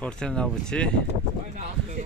Porter Nabuti.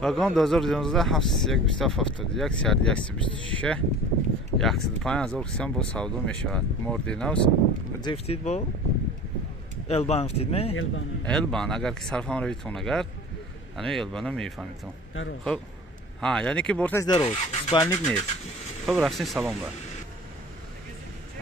Vagon 2012-771 سرد 123 105 اکسیژن با سودو میشود. مورد نوس زفتید با البان فتید می؟ البان اگر که صرفا روی تون اگر انا البانو میفهمید تو. خب ها یعنی که بورتش دروز سپالنیک نیست. خب رفتیم سالن با.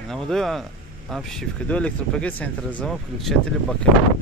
نموده اب شیفت دو الکتروپاکت سنترالزما включатель бака.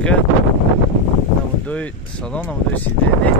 Намудой салон, намудой сиденье.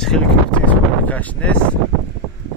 Чехли крутые спальникаш нест.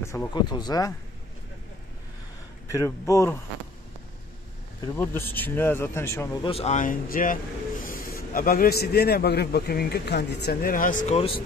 Каталог тоза. Прибор досчинный, zaten нишон додаш. Айнҷа обогрев сиденья, обогрев боковинка, кондиционер ҳаст, скорость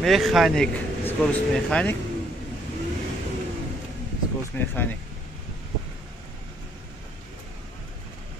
механик.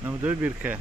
Намудой бирка.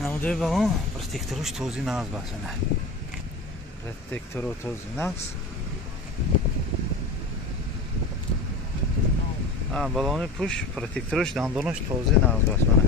Намудой балон протекторуш този нағз басана. Протектору този нағз. Балони пуш протекторуш дандонуш този нағз басана.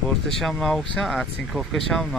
Борташам науксан, отсинковкашам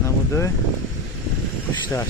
намудой пушташ.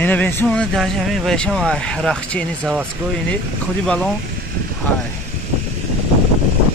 Yine bensin onu dereceğimi başım var. Rakçı yeni zavadsko yeni kodi balon. Hay.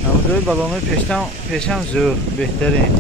Namudoy balonu peşen zor behterin.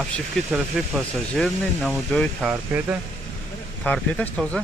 Обшивки тарифи пассажирный, namudoy торпедаш toza.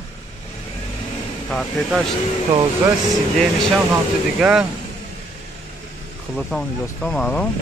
Торпедаш toza, сиденьишам hamtu digar. Xulatan dostum malum.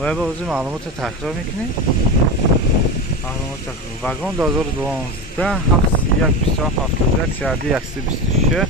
Ve bu uzun malumatı tekrar mikni. Vagon 2012 771 123 125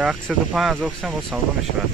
اکسید 5 اکسیم با سالم میشود.